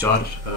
4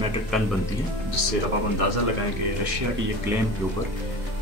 metric ton بنتی ہیں، جس سے اب آپ اندازہ لگائیں کہ رشیا کی یہ کلیم کے اوپر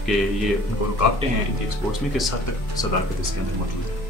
کہ یہ ان کو رکاوٹیں ہیں ان کی ایکسپورٹس میں، کس حد تک صدارت اس کے اندر موجود ہے۔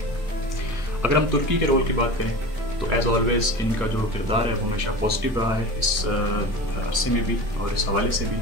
اگر ہم ترکی کے رول کی بات کریں تو ایز آلویز ان کا جو کردار ہے وہ ہمیشہ پازیٹیو رہا ہے اس عرصے میں بھی اور اس حوالے سے بھی۔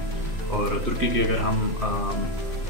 اور ترکی کے اگر ہم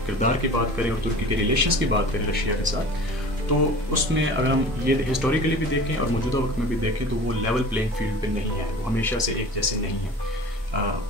کردار کی بات کریں اور ترکی کے ریلیشنز کی بات کریں رشیا کے ساتھ، تو اس میں اگر ہم یہ ہسٹوریکلی بھی دیکھیں اور موجودہ وقت میں بھی دیکھیں تو وہ لیول پلینگ فیلڈ پہ نہیں ہے، وہ ہمیشہ سے ایک جیسے نہیں ہیں۔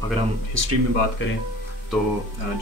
اگر ہم ہسٹری میں بات کریں تو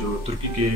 جو ترکی کے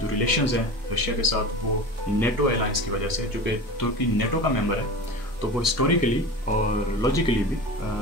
جو ریلیشنز ہیں رشیا کے ساتھ وہ نیٹو الائنس کی وجہ سے، چونکہ ترکی نیٹو کا ممبر ہے تو وہ ہسٹوریکلی اور لاجیکلی بھی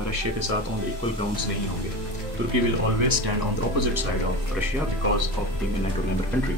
رشیا کے ساتھ آن ایکول گراؤنڈس نہیں ہوں گے۔ Turkey will always stand on the opposite side of Russia because of being a NATO member country.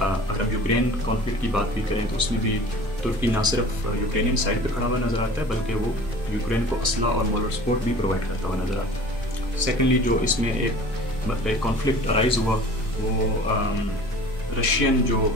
اگر ہم یوکرین کانفلکٹ کی بات بھی کریں تو اس میں بھی ترکی نہ صرف یوکرینین سائڈ پہ کھڑا ہوا نظر آتا ہے بلکہ وہ یوکرین کو اسلحہ اور مورل سپورٹ بھی پرووائڈ کرتا ہوا نظر آتا ہے۔ سیکنڈلی جو اس میں ایک کانفلکٹ ارائز ہوا وہ رشین جو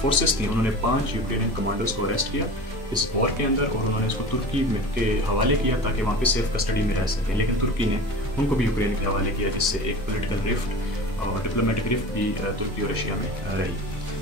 فورسز تھیں، انہوں نے 5 یوکرینین کمانڈرز کو اریسٹ کیا اس وار کے اندر اور انہوں نے اس کو ترکی کے حوالے کیا تاکہ وہاں پہ سیف کسٹڈی میں رہ سکیں، لیکن ترکی نے ان کو بھی یوکرین کے حوالے کیا، جس سے ایک پولیٹیکل رفٹ اور ڈپلومیٹک رفٹ بھی ترکی اور رشیا میں رہی۔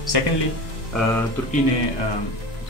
سیکنڈلی ترکی نے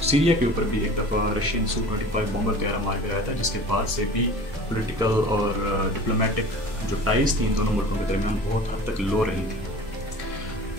سیریا کے اوپر بھی ایک دفعہ رشین Su-25 بمبر طیارہ مار گرایا تھا، جس کے بعد سے بھی پولیٹیکل اور ڈپلومیٹک جو ٹائز تھیں ان دونوں ملکوں کے درمیان بہت حد تک لو رہی تھیں۔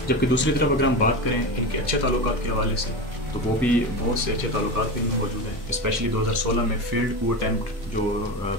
جبکہ دوسری طرف اگر ہم بات کریں ان کے اچھے تعلقات کے حوالے سے تو وہ بھی بہت سے اچھے تعلقات بھی موجود ہیں، اسپیشلی 2016 میں فیلڈ کو اٹیمپٹ جو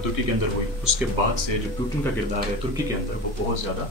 ترکی کے اندر ہوئی، اس کے بعد سے جو پوٹن کا کردار ہے ترکی کے اندر وہ بہت زیادہ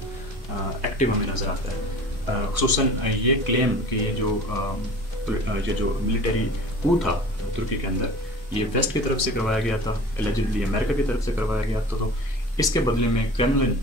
ایکٹیو ہمیں نظر آتا ہے۔ خصوصاً یہ کلیم کہ یہ جو ملٹری کو تھا ترکی کے اندر یہ ویسٹ کی طرف سے کروایا گیا تھا، الیجڈلی امریکہ کی طرف سے کروایا گیا تھا، تو اس کے بدلے میں کریملن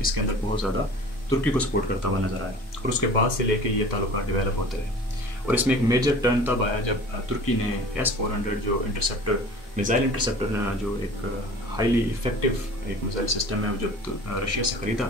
اس کے اندر بہت زیادہ ترکی کو سپورٹ کرتا ہوا نظر آیا اور اس کے بعد سے لے کے یہ تعلقات ڈیولپ ہوتے رہے۔ اور اس میں ایک میجر ٹرن تب آیا جب ترکی نے S-400 جو انٹرسیپٹر میزائل انٹرسیپٹر جو ایک ہائیلی افیکٹو ایک میزائل سسٹم ہے جب رشیا سے خریدا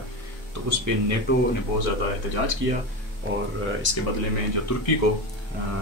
تو اس پہ نیٹو نے بہت زیادہ احتجاج کیا اور اس کے بدلے میں جو ترکی کو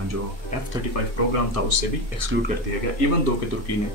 جو F-35 پروگرام تھا اس سے بھی ایکسکلوڈ کر دیا گیا، ایون دو کہ ترکی نے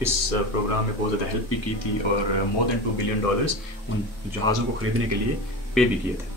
اس پروگرام میں بہت زیادہ ہیلپ بھی کی تھی اور مور دین $2 بلین ان جہازوں کو خریدنے کے لیے پے بھی کیے تھے،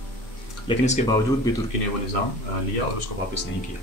لیکن اس کے باوجود بھی ترکی نے وہ نظام لیا اور اس کو واپس نہیں کیا۔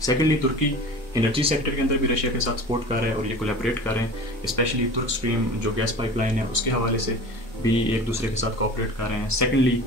سیکنڈلی ترکی انرجی سیکٹر کے اندر بھی رشیا کے ساتھ سپورٹ کر رہے ہیں اور یہ کولیبریٹ کر رہے ہیں، اسپیشلی ترک اسٹریم جو گیس پائپ لائن ہے اس کے حوالے سے بھی ایک دوسرے کے ساتھ کوآپریٹ کر رہے ہیں۔ Secondly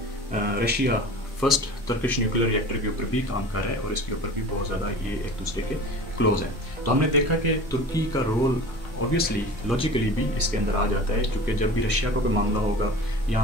Russia first Turkish nuclear reactor کے اوپر بھی کام کر رہا ہے اور اس کے اوپر بھی بہت زیادہ یہ ایک دوسرے کے کلوز ہیں۔ تو ہم نے دیکھا کہ ترکی کا رول اوبیسلی لاجیکلی بھی اس کے اندر آ جاتا ہے، چونکہ جب بھی رشیا کا کوئی معاملہ ہوگا یا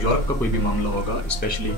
یورپ کا کوئی بھی معاملہ ہوگا، اسپیشلی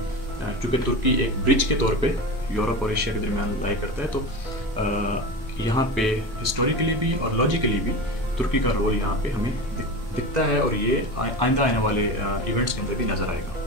چونکہ ترکی ایک برج کے طور پہ یورپ اور ایشیا کے درمیان لائی کرتا ہے، تو یہاں پہ ہسٹوریکلی بھی اور لاجیکلی بھی ترکی کا رول یہاں پہ ہمیں دکھتا ہے اور یہ آئندہ آنے والے ایونٹس کے اندر بھی نظر آئے گا۔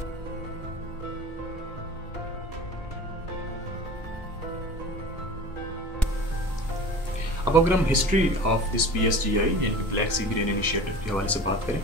اب اگر ہم ہسٹری آف دس PSGI یعنی بلیک سی گرین انیشیٹو کے حوالے سے بات کریں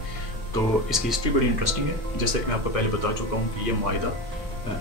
تو اس کی ہسٹری بڑی انٹرسٹنگ ہے۔ جیسے کہ میں آپ کو پہلے بتا چکا ہوں کہ یہ معاہدہ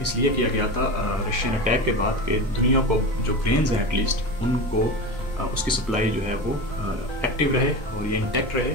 اس لیے کیا گیا تھا رشین اٹیک کے بعد کہ دنیا کو جو گرینز ہیں ایٹ لیسٹ ان کو اس کی سپلائی جو ہے وہ ایکٹیو رہے اور یہ انٹیکٹ رہے۔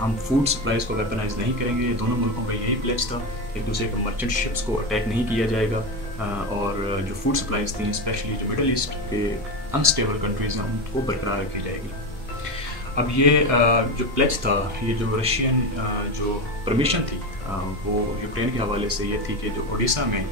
ہم فوڈ سپلائیز کو ویپنائز نہیں کریں گے، دونوں ملکوں کا یہی پلیج تھا، ایک دوسرے کے مرچنٹ شپس کو اٹیک نہیں کیا جائے گا، اور جو فوڈ سپلائیز تھیں اسپیشلی جو مڈل ایسٹ کے انسٹیبل کنٹریز ہیں ان کو برقرار رکھی جائے گی۔ اب یہ جو پلیج تھا، یہ جو رشین جو پرمیشن تھی وہ یوکرین کے حوالے سے یہ تھی کہ جو اوڈیسا میں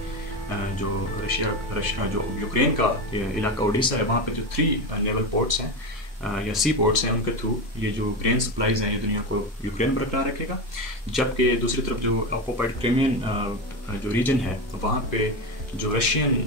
جو رشیا جو یوکرین کا علاقہ اوڈیسا ہے وہاں پہ جو 3 نیول پورٹس ہیں یا سی پورٹس ہیں ان کے تھرو یہ جو گرین سپلائیز ہیں یہ دنیا کو یوکرین برقرار رکھے گا، جبکہ دوسری طرف جو آکوپائڈ کرائمین جو ریجن ہے وہاں پہ جو رشین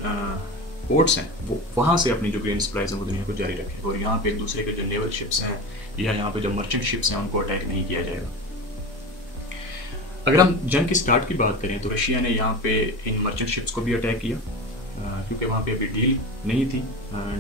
پورٹس ہیں وہ وہاں سے اپنی جو گرین سپلائیز ہیں وہ دنیا کو جاری رکھیں گے اور یہاں پہ ایک دوسرے کے جو نیول شپس ہیں یا یہاں پہ جو مرچنٹ شپس ہیں ان کو اٹیک نہیں کیا جائے گا۔ اگر ہم جنگ کی سٹارٹ کی بات کریں تو رشیا نے یہاں پہ ان مرچنٹ شپس کو بھی اٹیک کیا کیونکہ وہاں پہ ابھی ڈیل نہیں تھی۔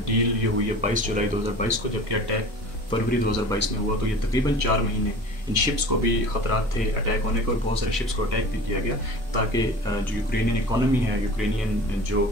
ڈیل یہ ہوئی ہے 22 جولائی 2022 کو، جبکہ اٹیک فروری 2022 میں ہوا، تو یہ تقریباً 4 مہینے ان شپس کو بھی خطرات تھے اٹیک ہونے کے اور بہت سارے شپس کو اٹیک بھی کیا گیا تاکہ جو یوکرینین اکانومی ہے، یوکرینین جو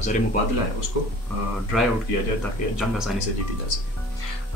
زر مبادلہ ہے اس کو ڈرائی آؤٹ کیا جائے تاکہ جنگ آسانی سے جیتی جا سکے۔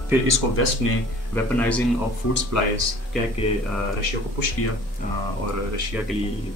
پھر اس کو ویسٹ نے ویپنائزنگ آف فوڈ سپلائز کہہ کے رشیا کو پش کیا اور رشیا کے لیے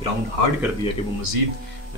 گراؤنڈ ہارڈ کر دیا کہ وہ مزید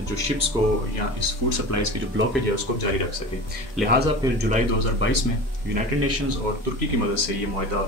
جو شپس کو یا اس فوڈ سپلائز کی جو بلاکیج ہے اس کو جاری رکھ سکے. لہٰذا پھر جولائی 2022 میں یونائٹڈ نیشنز اور ترکی کی مدد سے یہ معاہدہ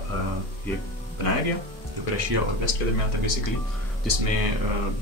یہ بنایا گیا جو کہ رشیا اور ویسٹ کے درمیان تھا بیسیکلی، جس میں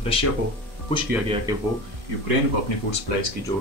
رشیا کو پش کیا گیا کہ وہ یوکرین کو اپنی فوڈ سپلائز کی جو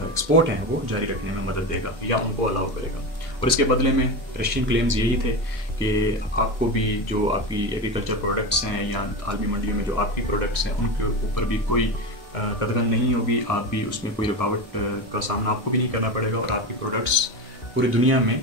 ایکسپورٹ ہیں وہ جاری رکھنے میں مدد دے گا یا ان کو الاؤ کرے گا. اور اس کے بدلے میں رشین کلیمز یہی تھے کہ آپ کو بھی جو آپ کی ایگریکلچر پروڈکٹس ہیں یا عالمی منڈیوں میں جو آپ کی پروڈکٹس ہیں ان کے اوپر بھی کوئی قدغن نہیں ہوگی، آپ بھی اس میں کوئی رکاوٹ کا سامنا آپ کو بھی نہیں کرنا پڑے گا اور آپ کی پروڈکٹس پوری دنیا میں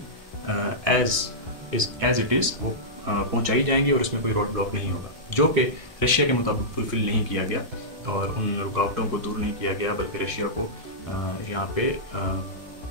ایز اٹ از وہ پہنچائی جائیں گی اور اس میں کوئی روڈ بلاک نہیں ہوگا، جو کہ رشیا کے مطابق فلفل نہیں کیا گیا اور ان رکاوٹوں کو دور نہیں کیا گیا، بلکہ رشیا کو یہاں پہ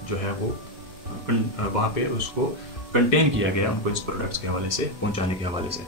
جو ہے وہ وہاں پہ اس کو کنٹین کیا گیا ان کو اس پروڈکٹس کے حوالے سے پہنچانے کے حوالے سے.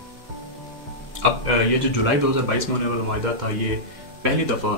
اب یہ جو جولائی 2022 میں ہونے والا معاہدہ تھا یہ پہلی دفعہ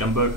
نومبر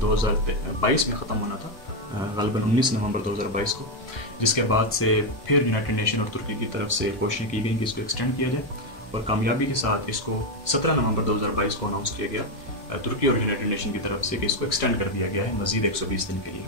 2022 میں ختم ہونا تھا، غالباً 19 نومبر 2022 کو، جس کے بعد سے پھر یونائٹڈ نیشن اور ترکی کی طرف سے کوششیں کی گئیں کہ اس کو ایکسٹینڈ کیا جائے اور کامیابی کے ساتھ اس کو 17 نومبر 2022 کو اناؤنس کیا گیا ترکی اور یونائٹڈ نیشن کی طرف سے کہ اس کو ایکسٹینڈ کر دیا گیا ہے مزید 120 دن کے لیے.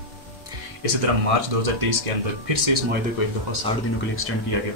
اسی طرح مارچ 2023 کے اندر پھر سے اس معاہدے کو ایک دفعہ 60 دنوں کے لیے ایکسٹینڈ کیا گیا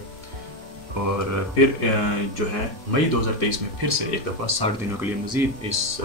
اور پھر جو ہے مئی 2023 میں پھر سے ایک دفعہ 60 دنوں کے لیے مزید اس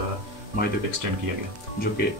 معاہدے کو ایکسٹینڈ کیا گیا، جو کہ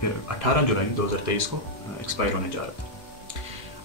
پھر 18 جولائی 2023 کو ایکسپائر ہونے جا رہا تھا.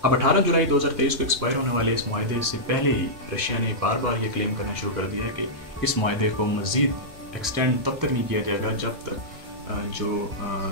اب 18 جولائی 2023 کو ایکسپائر ہونے والے اس معاہدے سے پہلے ہی رشیا نے بار بار یہ کلیم کرنا شروع کر دیا ہے کہ اس معاہدے کو مزید ایکسٹینڈ تب تک نہیں کیا جائے گا جب تک جو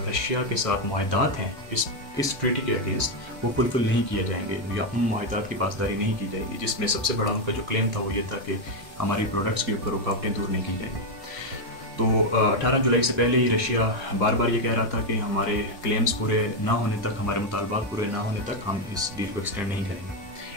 رشیا کے ساتھ معاہدات ہیں اس ٹریٹی کے اگینسٹ وہ فلفل نہیں کیے جائیں گے یا ان معاہدات کی پاسداری نہیں کی جائے گی، جس میں سب سے بڑا ان کا جو کلیم تھا وہ یہ تھا کہ ہماری پروڈکٹس کے اوپر رکاوٹیں دور نہیں کی جائیں گی. تو 18 جولائی سے پہلے ہی رشیا بار بار یہ کہہ رہا تھا کہ ہمارے کلیمز پورے نہ ہونے تک، ہمارے مطالبات پورے نہ ہونے تک ہم اس ڈیل کو ایکسٹینڈ نہیں کریں گے.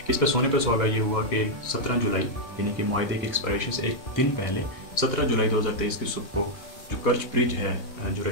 اس پہ سونے پہ سہاگا یہ ہوا کہ 17 جولائی یعنی کہ معاہدے کی ایکسپائریشن سے ایک دن پہلے 17 جولائی 2023 کی صبح کو جو کرچ برج ہے جو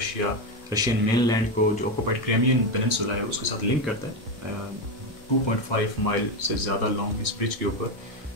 رشین مین لینڈ کو جو آکوپائڈ کریمین پیننسولا ہے اس کے ساتھ لنک کرتا ہے، 2.5 مائل سے زیادہ لانگ اس برج کے اوپر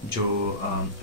جو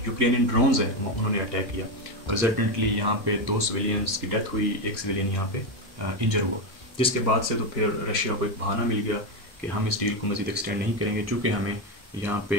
یوکرینین ڈرونز ہیں انہوں نے اٹیک کیا. ریزلٹنٹلی یہاں پہ 2 سویلینز کی ڈیتھ ہوئی، ایک سویلین یہاں پہ انجر ہوا، جس کے بعد سے تو پھر رشیا کو ایک بہانہ مل گیا کہ ہم اس ڈیل کو مزید ایکسٹینڈ نہیں کریں گے، چونکہ ہمیں یہاں پہ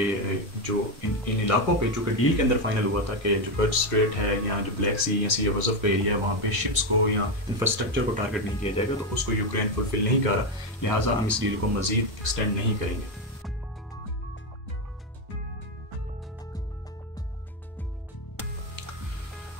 جو ان علاقوں پہ جو کہ ڈیل کے اندر فائنل ہوا تھا کہ جو کرچ اسٹریٹ ہے یا جو بلیک سی یا سی وزف کا ایریا ہے وہاں پہ شپس کو یا انفراسٹرکچر کو ٹارگیٹ نہیں کیا جائے گا، تو اس کو یوکرین فلفل نہیں کر رہا، لہٰذا ہم اس ڈیل کو مزید ایکسٹینڈ نہیں کریں گے.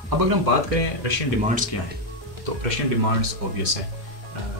اب اگر ہم بات کریں رشین ڈیمانڈس کیا ہیں تو رشین ڈیمانڈس اوبیس ہیں.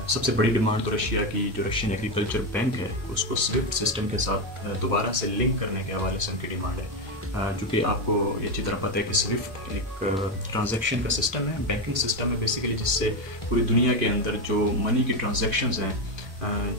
سب سے بڑی ڈیمانڈ تو رشیا کی جو رشین ایگریکلچر بینک ہے اس کو سوفٹ سسٹم کے ساتھ دوبارہ سے لنک کرنے کے حوالے سے ان کی ڈیمانڈ ہے، جو کہ آپ کو یہ اچھی طرح پتہ ہے کہ سوفٹ ایک ٹرانزیکشن کا سسٹم ہے، بینکنگ سسٹم ہے بیسیکلی، جس سے پوری دنیا کے اندر جو منی کی ٹرانزیکشنز ہیں،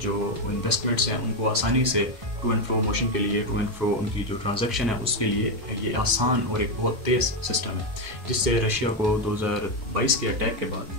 جو انویسٹمنٹس ہیں، ان کو آسانی سے ٹو اینڈ فرو موشن کے لیے، ٹو اینڈ فرو ان کی جو ٹرانزیکشن ہے اس کے لیے یہ آسان اور ایک بہت تیز سسٹم ہے، جس سے رشیا کو 2022 کے اٹیک کے بعد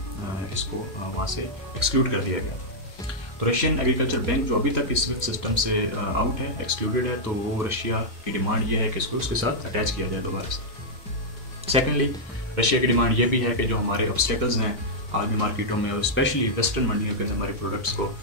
اس کو وہاں سے ایکسکلوڈ کر دیا گیا. تو رشین ایگریکلچر بینک جو ابھی تک اس سسٹم سے آؤٹ ہے، ایکسکلوڈیڈ ہے، تو وہ رشیا کی ڈیمانڈ یہ ہے کہ اس کو اس کے ساتھ اٹیچ کیا جائے دوبارہ سے. سیکنڈلی رشیا کی ڈیمانڈ یہ بھی ہے کہ جو ہمارے آبسٹیکلز ہیں عالمی مارکیٹوں میں اور اسپیشلی ویسٹرن منڈیوں کے اندر ہماری پروڈکٹس کو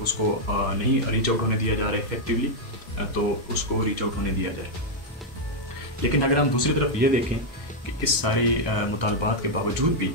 اس کو نہیں ریچ آؤٹ ہونے دیا جا رہا ہے افیکٹولی، تو اس کو ریچ آؤٹ ہونے دیا جائے. لیکن اگر ہم دوسری طرف یہ دیکھیں کہ اس سارے مطالبات کے باوجود بھی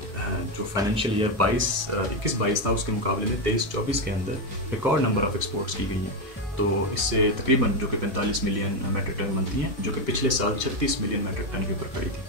جو فائنینشیل ایئر 21-22 تھا اس کے مقابلے میں 23-24 کے اندر ریکارڈ نمبر آف ایکسپورٹس کی گئی ہیں، تو اس سے تقریباً جو کہ 45 ملین میٹرک ٹن بنتی ہیں، جو کہ پچھلے سال 36 ملین میٹرک ٹن کے اوپر کھڑی تھی.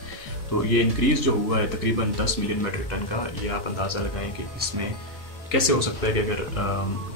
تو یہ انکریز جو ہوا ہے تقریباً 10 ملین میٹرک ٹن کا، یہ آپ اندازہ لگائیں کہ اس میں کیسے ہو سکتا ہے کہ اگر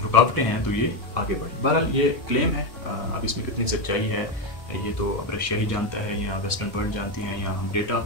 رکاوٹیں ہیں تو یہ آگے بڑھیں. بہرحال یہ کلیم ہے، اب اس میں کتنی سچائی ہے یہ تو اب رشیا ہی جانتا ہے یا ویسٹرن ورلڈ جانتی ہیں یا ہم ڈیٹا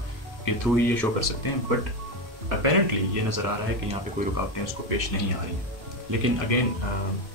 کے تھرو ہی یہ شو کر سکتے ہیں، بٹ اپیرنٹلی یہ نظر آ رہا ہے کہ یہاں پہ کوئی رکاوٹیں اس کو پیش نہیں آ رہی ہیں. لیکن اگین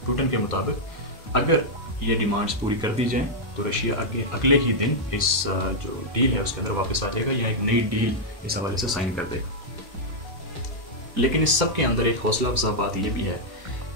پوٹن کے مطابق اگر یہ ڈیمانڈس پوری کر دی جائیں تو رشیا اگلے ہی دن اس جو ڈیل ہے اس کے اندر واپس آ جائے گا یا ایک نئی ڈیل اس حوالے سے سائن کر دے گا. لیکن اس سب کے اندر ایک حوصلہ افزا بات یہ بھی ہے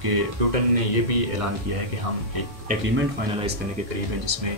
کہ پوٹن نے یہ بھی اعلان کیا ہے کہ ہم ایک ایگریمنٹ فائنلائز کرنے کے قریب ہیں جس میں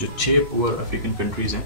جو 6 پور افریقن کنٹریز ہیں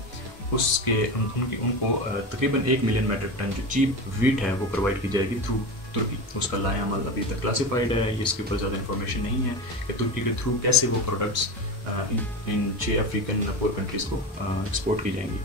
اس کے ان کو تقریباً 1 ملین میٹرک ٹن جو چیپ ویٹ ہے وہ پرووائڈ کی جائے گی تھرو ترکی. اس کا لائحہ عمل ابھی تک کلاسیفائڈ ہے, یہ اس کے اوپر زیادہ انفارمیشن نہیں ہے کہ ترکی کے تھرو کیسے وہ پروڈکٹس ان 6 افریقن پور کنٹریز کو ایکسپورٹ کی جائیں گی.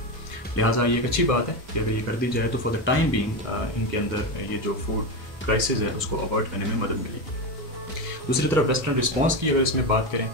لہٰذا یہ ایک اچھی بات ہے کہ اگر یہ کر دی جائے تو for the time being in کے اندر یہ جو فوڈ کرائسس ہے اس کو اوائڈ کرنے میں مدد ملے گی. دوسری طرف ویسٹرن رسپانس کی اگر اس میں بات کریں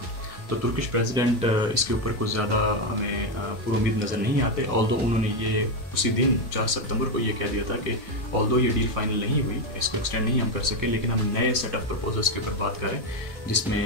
تو ترکش پریزیڈنٹ اس کے اوپر کچھ زیادہ ہمیں پر امید نظر نہیں آتے, آلدو انہوں نے یہ اسی دن 4 ستمبر کو یہ کہہ دیا تھا کہ آلدو یہ ڈیل فائنل نہیں ہوئی, اس کو ایکسٹینڈ نہیں ہم کر سکے, لیکن ہم نئے سیٹ آف پرپوزلس کے اوپر بات کریں جس میں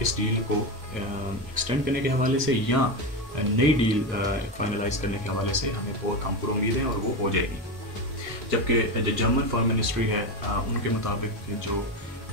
اس ڈیل کو ایکسٹینڈ کرنے کے حوالے سے یا نئی ڈیل فائنلائز کرنے کے حوالے سے ہمیں بہت ہم پر امید ہیں اور وہ ہو جائے گی. جبکہ جو جرمن فارن منسٹری ہے ان کے مطابق جو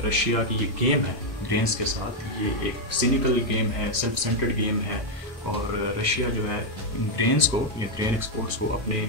رشیا کی یہ گیم ہے گرینز کے ساتھ, یہ ایک سینیکل گیم ہے, سیلف سینٹرڈ گیم ہے, اور رشیا جو ہے گرینز کو یا گرین ایکسپورٹس کو اپنے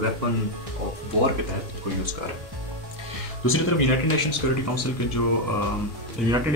ویپن آف وار کے تحت کو یوز کر رہا ہے. دوسری طرف یونائٹڈ نیشن سیکورٹی کاؤنسل کے جو یونائٹڈ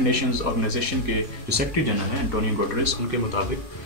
نیشنز آرگنائزیشن کے جو سیکرٹری جنرل ہیں انٹونیو گوٹریس, ان کے مطابق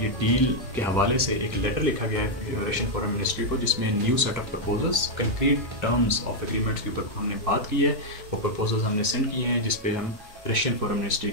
یہ ڈیل کے حوالے سے ایک لیٹر لکھا گیا ہے رشین فارن منسٹری کو جس میں new set of proposals concrete terms of agreements کے اوپر ہم نے بات کی ہے. وہ پرپوزلز ہم نے سینڈ کیے ہیں جس پہ ہم رشین فارن منسٹری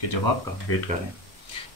کے جواب کا ویٹ کر رہے ہیں.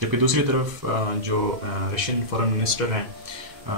جبکہ دوسری طرف جو رشین فارن منسٹر ہیں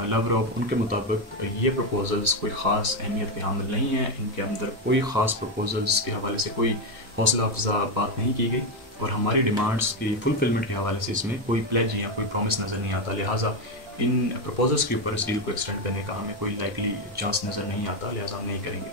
لاوروو, ان کے مطابق یہ پرپوزلز کوئی خاص اہمیت کے حامل نہیں ہیں, ان کے اندر کوئی خاص پرپوزلز کے حوالے سے کوئی حوصلہ افزا بات نہیں کی گئی, اور ہماری ڈیمانڈس کی فلفلمنٹ کے حوالے سے اس میں کوئی پلیج یا کوئی پرومس نظر نہیں آتا. لہٰذا ان پرپوزلس کے اوپر اس ڈیل کو ایکسٹینڈ کرنے کا ہمیں کوئی لائکلی چانس نظر نہیں آتا, لہٰذا ہم نہیں کریں گے.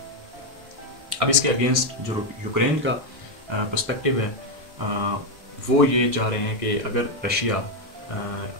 اب اس کے اگینسٹ جو یوکرین کا پرسپیکٹیو ہے وہ یہ چاہ رہے ہیں کہ اگر رشیا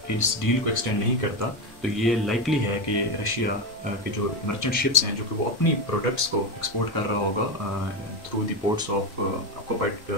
اس ڈیل کو ایکسٹینڈ نہیں کرتا تو یہ لائکلی ہے کہ رشیا کے جو مرچنٹ شپس ہیں جو کہ وہ اپنی پروڈکٹس کو ایکسپورٹ کر رہا ہوگا through the ports of occupied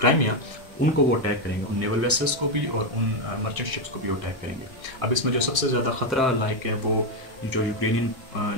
Crimea, ان کو وہ اٹیک کریں گے, ان نیول ویسلس کو بھی اور ان مرچنٹ شپس کو بھی وہ اٹیک کریں گے. اب اس میں جو سب سے زیادہ خطرہ لائق ہے وہ جو یوکرینین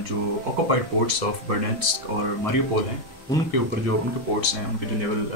جو آکوپائڈ پورٹس آف برڈینسک اور ماریوپول ہیں ان کے اوپر جو ان کے پورٹس ہیں, ان کے جو نیول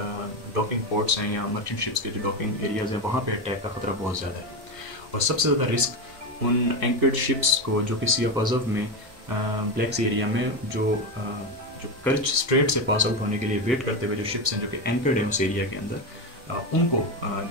ڈاکنگ پورٹس ہیں یا مرچنٹ شپس کے جو ڈاکنگ ایریاز ہیں وہاں پہ اٹیک کا خطرہ بہت زیادہ ہے. اور سب سے زیادہ رسک ان اینکرڈ شپس کو جو کہ سی آف ازو میں بلیک سی ایریا میں جو کرچ اسٹریٹ سے پاس آؤٹ ہونے کے لیے ویٹ کرتے ہوئے جو شپس ہیں جو کہ اینکرڈ ہیں اس ایریا کے اندر, ان کو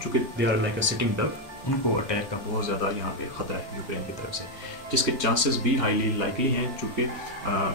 جو کہ they are like a sitting duck, ان کو اٹیک کا بہت زیادہ یہاں پہ خطرہ ہے یوکرین کی طرف سے, جس کے چانسز بھی ہائیلی لائکلی ہیں چونکہ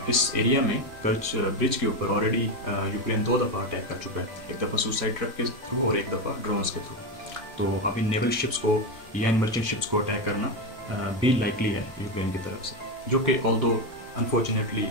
اس ایریا میں کرچ برج کے اوپر آلریڈی یوکرین 2 دفعہ اٹیک کر چکا ہے, ایک دفعہ سوسائڈ ٹرک کے تھرو اور ایک دفعہ ڈرونز کے تھرو. تو اب ان نیول شپس کو یا ان مرچنٹ شپس کو اٹیک کرنا بھی لائکلی ہے یوکرین کی طرف سے, جو کہ آلدو انفارچونیٹلی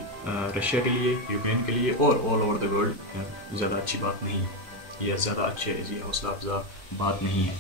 رشیا کے لیے, یوکرین کے لیے اور آل اوور دا ورلڈ زیادہ اچھی بات نہیں ہے, یہ زیادہ اچھے یہ حوصلہ افزا بات نہیں ہے.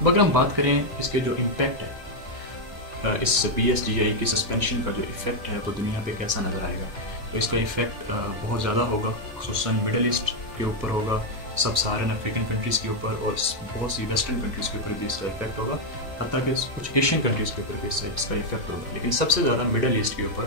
اگر ہم بات کریں اس کے جو امپیکٹ ہے, اس PSGI کی سسپینشن کا جو ایفیکٹ ہے وہ دنیا پہ کیسا نظر آئے گا, تو اس کا ایفیکٹ بہت زیادہ ہوگا, خصوصاً مڈل ایسٹ کے اوپر ہوگا, سب سہارن افریقن کنٹریز کے اوپر اور بہت سی ویسٹرن کنٹریز کے اوپر بھی اس کا ایفیکٹ ہوگا, حتیٰ کہ کچھ ایشین کنٹریز کے اوپر بھی اس کا ایفیکٹ ہوگا. لیکن سب سے زیادہ مڈل ایسٹ کے اوپر,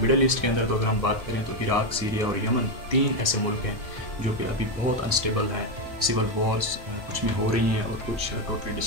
مڈل ایسٹ کے اندر تو اگر ہم بات کریں تو عراق, سیریا اور یمن 3 ایسے ملک ہیں جو کہ ابھی بہت انسٹیبل ہیں, سول وارز کچھ میں ہو رہی ہیں اور کچھ ٹوٹلی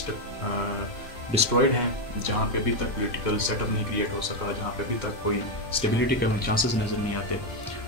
ڈسٹرائڈ ہیں, جہاں پہ ابھی تک پولیٹیکل سیٹ اپ نہیں کریٹ ہو سکا, جہاں پہ ابھی تک کوئی اسٹیبلٹی کے چانسز نظر نہیں آتے.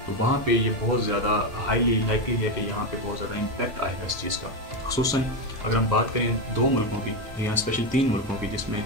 تو وہاں پہ یہ بہت زیادہ ہائیلی لائکلی ہے کہ یہاں پہ بہت زیادہ امپیکٹ آئے گا اس چیز کا. خصوصاً اگر ہم بات کریں 2 ملکوں کی یا اسپیشل 3 ملکوں کی جس میں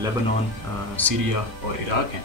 لیبنان, سیریا اور عراق ہیں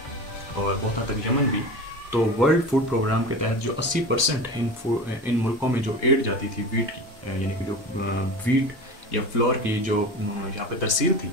اور بہت حد تک یمن بھی, تو ورلڈ فوڈ پروگرام کے تحت جو 80% ان ملکوں میں جو ایڈ جاتی تھی ویٹ کی, یعنی کہ جو ویٹ یا فلور کی جو یہاں پہ ترسیل تھی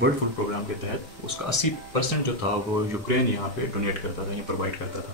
ورلڈ فوڈ پروگرام کے تحت, اس کا 80% جو تھا وہ یوکرین یہاں پہ ڈونیٹ کرتا تھا یا پرووائڈ کرتا تھا.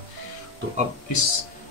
تو اب اس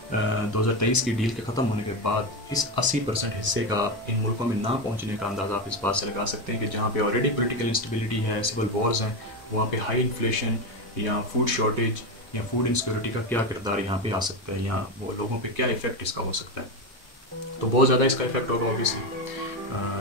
2023 کی ڈیل کے ختم ہونے کے بعد اس 80% حصے کا ان ملکوں میں نہ پہنچنے کا اندازہ آپ اس بات سے لگا سکتے ہیں کہ جہاں پہ آلریڈی پولیٹیکل انسٹیبلٹی ہے, سول وارز ہیں, وہاں پہ ہائی انفلیشن یا فوڈ شارٹیج یا فوڈ انسیکورٹی کا کیا کردار یہاں پہ آ سکتا ہے, یا وہ لوگوں پہ کیا ایفیکٹ اس کا ہو سکتا ہے. تو بہت زیادہ اس کا ایفیکٹ ہوگا اوبیسلی,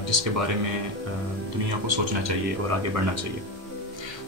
جس کے بارے میں دنیا کو سوچنا چاہیے اور آگے بڑھنا چاہیے.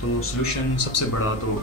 تو سلوشن سب سے بڑا تو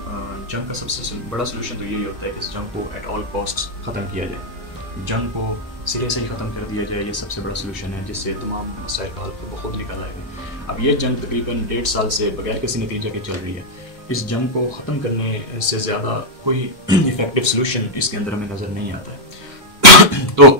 جنگ کا سب سے بڑا سلوشن تو یہی ہوتا ہے کہ اس جنگ کو ایٹ آل کاسٹ ختم کیا جائے, جنگ کو سرے سے ہی ختم کر دیا جائے. یہ سب سے بڑا سلوشن ہے جس سے تمام مسائل کا حل بخود نکل آئے گا. اب یہ جنگ تقریباً 1.5 سال سے بغیر کسی نتیجے کے چل رہی ہے. اس جنگ کو ختم کرنے سے زیادہ کوئی افیکٹو سلوشن اس کے اندر ہمیں نظر نہیں آتا ہے. تو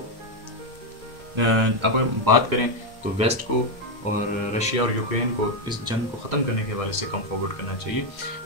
اگر بات کریں تو ویسٹ کو اور رشیا اور یوکرین کو اس جنگ کو ختم کرنے کے حوالے سے کم فارورڈ کرنا چاہیے,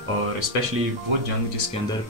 اور اسپیشلی وہ جنگ جس کے اندر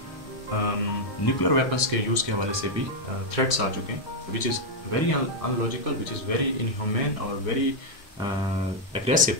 نیوکلر ویپنس کے یوز کے حوالے سے بھی تھریٹس آ چکے ہیں, which is very illogical, which is very inhumane اور ویری اگریسو,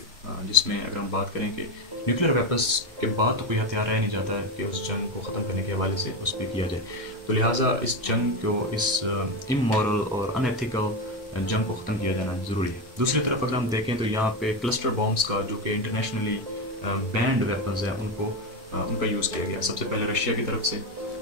جس میں اگر ہم بات کریں کہ نیوکلر ویپنس کے بعد تو کوئی ہتھیار رہ نہیں جاتا ہے کہ اس جنگ کو ختم کرنے کے حوالے سے اس پہ کیا جائے. تو لہٰذا اس جنگ کو, اس امورل اور ان ایتھیکل جنگ کو ختم کیا جانا ضروری ہے. دوسری طرف اگر ہم دیکھیں تو یہاں پہ کلسٹر بامس کا جو کہ انٹرنیشنلی بینڈ ویپنز ہیں ان کا یوز کیا گیا, سب سے پہلے رشیا کی طرف سے,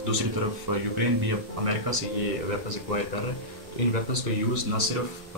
دوسری طرف یوکرین بھی اب امریکہ سے یہ ویپنز ایکوائر کر رہا ہے. تو ان ویپنز کا یوز نہ صرف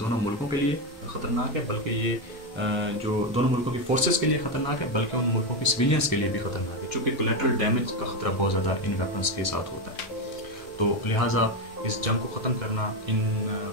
دونوں ملکوں کے لیے خطرناک ہے, بلکہ یہ جو دونوں ملکوں کی فورسز کے لیے خطرناک ہے, بلکہ ان ملکوں کی سویلینس کے لیے بھی خطرناک ہے, چونکہ کولیٹرل ڈیمیج کا خطرہ بہت زیادہ ان ویپنز کے ساتھ ہوتا ہے. تو لہٰذا اس جنگ کو ختم کرنا, ان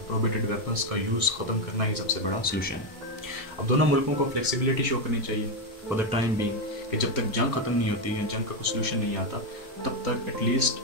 پروہیبٹڈ ویپنز کا یوز ختم کرنا ہی سب سے بڑا سلوشن ہے. اب دونوں ملکوں کو فلیکسیبلٹی شو کرنی چاہیے فار دا ٹائم بینگ, کہ جب تک جنگ ختم نہیں ہوتی ہے, جنگ کا کوئی سلوشن نہیں آتا, تب تک ایٹ لیسٹ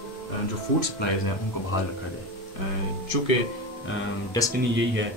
جو فوڈ سپلائیز ہیں ان کو بحال رکھا جائے. چونکہ ڈیسٹنی یہی ہے,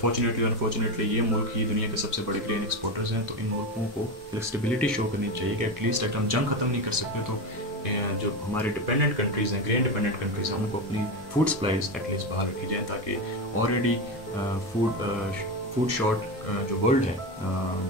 فارچونیٹلی انفارچونیٹلی یہ ملک ہی دنیا کے سب سے بڑے گرین ایکسپورٹرز ہیں. تو ان ملکوں کو فلیکسیبلٹی شو کرنی چاہیے کہ ایٹ لیسٹ اگر ہم جنگ ختم نہیں کر سکتے تو جو ہمارے ڈپینڈنٹ کنٹریز ہیں, گرین ڈپینڈنٹ کنٹریز ہیں, ان کو اپنی فوڈ سپلائیز ایٹ لیسٹ باہر رکھی جائیں, تاکہ آلریڈی فوڈ شارٹ جو ورلڈ ہے,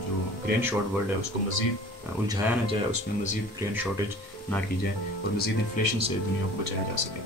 جو گرین شارٹ ورلڈ ہے, اس کو مزید الجھایا نہ جائے, اس میں مزید گرین شارٹیج نہ کی جائے, اور مزید انفلیشن سے دنیا کو بچایا جا سکے.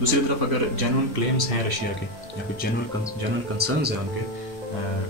دوسری طرف اگر جینوئن کلیمز ہیں رشیا کے, یا پھر جینوئن کنسرنز ہیں ان کے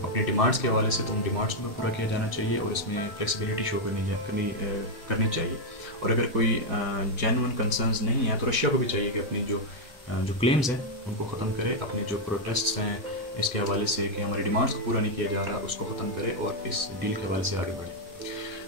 اپنی ڈیمانڈس کے حوالے سے, تو ان ڈیمانڈس کو پورا کیا جانا چاہیے, اور اس میں فلیکسیبلٹی شو کرنی چاہیے. اور اگر کوئی جینوئن کنسرنز نہیں ہے تو رشیا کو بھی چاہیے کہ اپنی جو کلیمز ہیں ان کو ختم کرے, اپنے جو پروٹیسٹس ہیں اس کے حوالے سے کہ ہماری ڈیمانڈس کو پورا نہیں کیا جا رہا, اس کو ختم کرے اور اس ڈیل کے حوالے سے آگے بڑھے.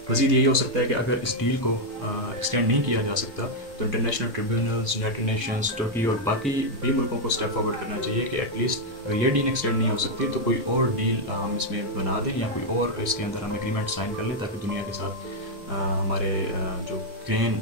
مزید یہی ہو سکتا ہے کہ اگر اس ڈیل کو ایکسٹینڈ نہیں کیا جا سکتا تو انٹرنیشنل ٹریبیونلز, یونائٹڈ نیشنز, ترکی اور باقی بھی ملکوں کو اسٹیپ فارورڈ کرنا چاہیے کہ ایٹ لیسٹ اگر یہ ڈیل ایکسٹینڈ نہیں ہو سکتی تو کوئی اور ڈیل ہم اس میں بنا دیں, یا کوئی اور اس کے اندر ہم ایگریمنٹ سائن کر لیں, تاکہ دنیا کے ساتھ ہمارے جو گرین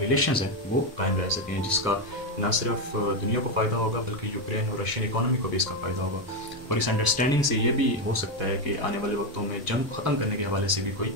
ریلیشنز ہیں وہ قائم رہ سکیں, جس کا نہ صرف دنیا کو فائدہ ہوگا بلکہ یوکرین اور رشین اکانومی کو بھی اس کا فائدہ ہوگا. اور اس انڈرسٹینڈنگ سے یہ بھی ہو سکتا ہے کہ آنے والے وقتوں میں جنگ ختم کرنے کے حوالے سے بھی کوئی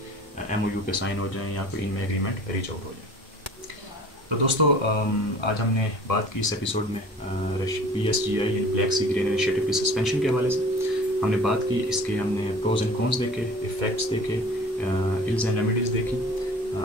MOU کے سائن ہو جائیں, یا کوئی ان میں ایگریمنٹ ریچ آؤٹ ہو جائے. تو دوستو, آج ہم نے بات کی اس ایپیسوڈ میں PSGI یعنی بلیک سی گرین انیشیٹو کی سسپینشن کے حوالے سے. ہم نے بات کی اس کے, ہم نے پروز اینڈ کونس دیکھے, ایفیکٹس دیکھے, ہلز اینڈ ریمیڈیز دیکھی.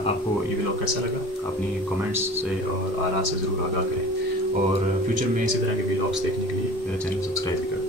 آپ کو یہ ولاگ کیسا لگا؟ اپنی کامنٹس سے اور آراء سے ضرور آگاہ کریں, اور فیوچر میں اسی طرح کے ولاگس دیکھنے کے لیے میرا چینل سبسکرائب بھی کریں.